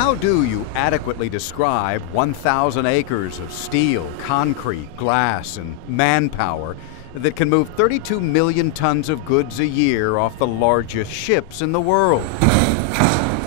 how do you adequately describe 1,000 acres of steel, concrete, glass, and manpower that can move 32 million tons of goods a year off the largest ships in the world?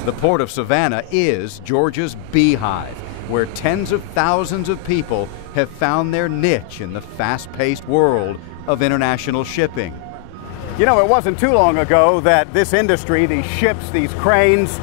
The Port of Savannah is Georgia's beehive, where tens of thousands of people have found their niche in the fast-paced world of international shipping. You know, it wasn't too long ago that this industry, these ships, these cranes,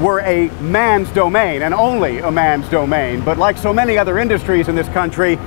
were a man's domain, and only a man's domain. But like so many other industries in this country,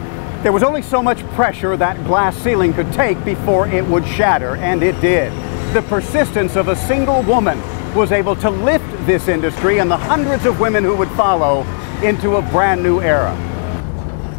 there was only so much pressure that glass ceiling could take before it would shatter, and it did. The persistence of a single woman was able to lift this industry and the hundreds of women who would follow into a brand new era.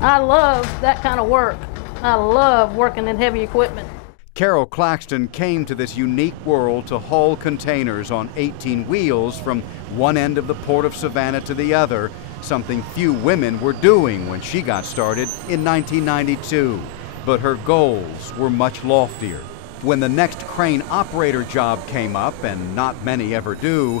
I love that kind of work. I love working in heavy equipment. Carol Claxton came to this unique world to haul containers on 18 wheels from one end of the Port of Savannah to the other, something few women were doing when she got started in 1992. But her goals were much loftier. When the next crane operator job came up, and not many ever do,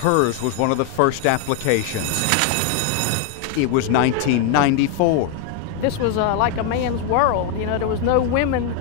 hers was one of the first applications. It was 1994. This was like a man's world. You know, there was no women.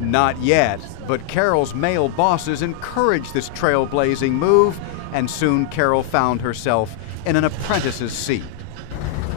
Not yet, but Carol's male bosses encouraged this trailblazing move, and soon Carol found herself in an apprentice's seat.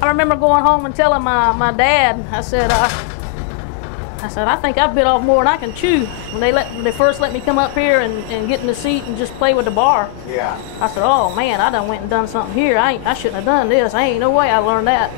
I remember going home and telling my dad, I said, I think I bit off more than I can chew. When they first let me come up here and get in the seat and just play with the bar. Yeah. I said, oh man, I done went and done something here. I shouldn't have done this. I ain't no way I learned that.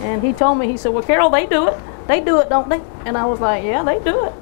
And he told me, he said, well, Carol, they do it. They do it, don't they? And I was like, yeah, they do it.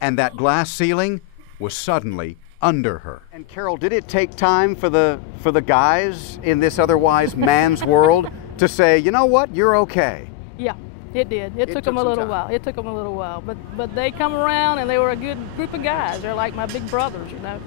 And that glass ceiling was suddenly under her. And Carol, did it take time for the guys in this otherwise man's world to say, you know what, you're okay? Yeah, it did. It took them a little while. It took them a little while. But they come around and they were a good group of guys. They're like my big brothers, you know.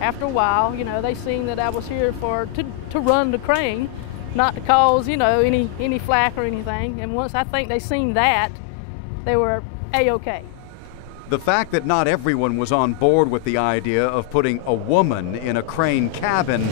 After a while, you know, they seen that I was here to run the crane, not to cause, you know, any flack or anything. And once I think they seen that, they were A-okay. The fact that not everyone was on board with the idea of putting a woman in a crane cabin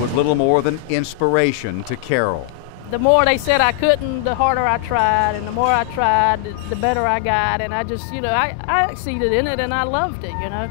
was little more than inspiration to Carol. The more they said I couldn't, the harder I tried, and the more I tried, the better I got, and I just, you know, I succeeded in it, and I loved it, you know.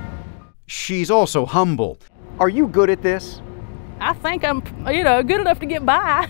She's also humble. Are you good at this? I think I'm, you know, good enough to get by.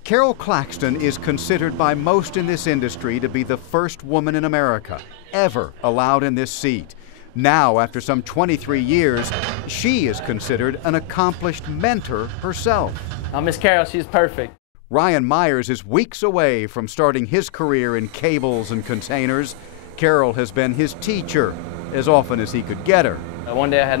Carol Claxton is considered by most in this industry to be the first woman in America ever allowed in this seat. Now, after some 23 years, she is considered an accomplished mentor herself. Miss Carol, she's perfect. Ryan Myers is weeks away from starting his career in cables and containers. Carol has been his teacher as often as he could get her. One day I had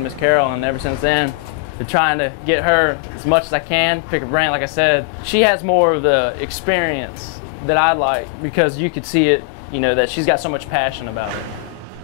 Miss Carol, and ever since then, been trying to get her as much as I can, pick her brain. Like I said, she has more of the experience that I like, because you could see it, you know, that she's got so much passion about it.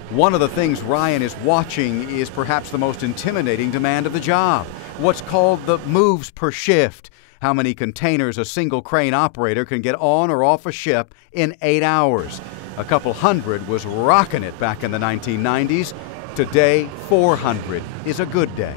One of the things Ryan is watching is perhaps the most intimidating demand of the job, what's called the moves per shift. How many containers a single crane operator can get on or off a ship in 8 hours. A couple hundred was rocking it back in the 1990s. Today, 400 is a good day.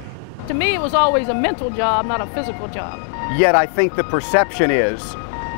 To me, it was always a mental job, not a physical job. Yet I think the perception is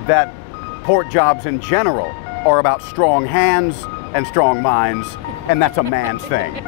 that port jobs in general are about strong hands and strong minds, and that's a man's thing,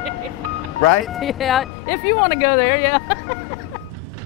right? Yeah, if you want to go there, yeah.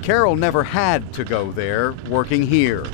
Carol never had to go there, working here.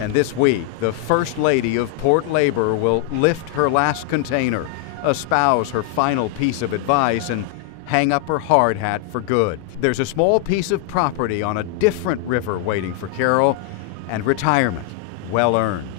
And this week, the First Lady of Port Labor will lift her last container, espouse her final piece of advice, and hang up her hard hat for good. There's a small piece of property on a different river waiting for Carol, and retirement, well earned.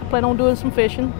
I plan on doing some fishing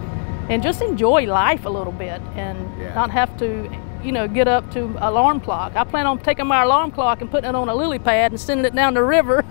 and just enjoy life a little bit and not have to, you know, get up to an alarm clock. I plan on taking my alarm clock and putting it on a lily pad and sending it down the river.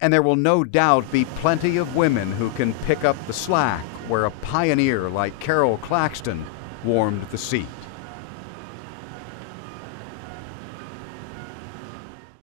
And there will no doubt be plenty of women who can pick up the slack where a pioneer like Carol Claxton warmed the seat.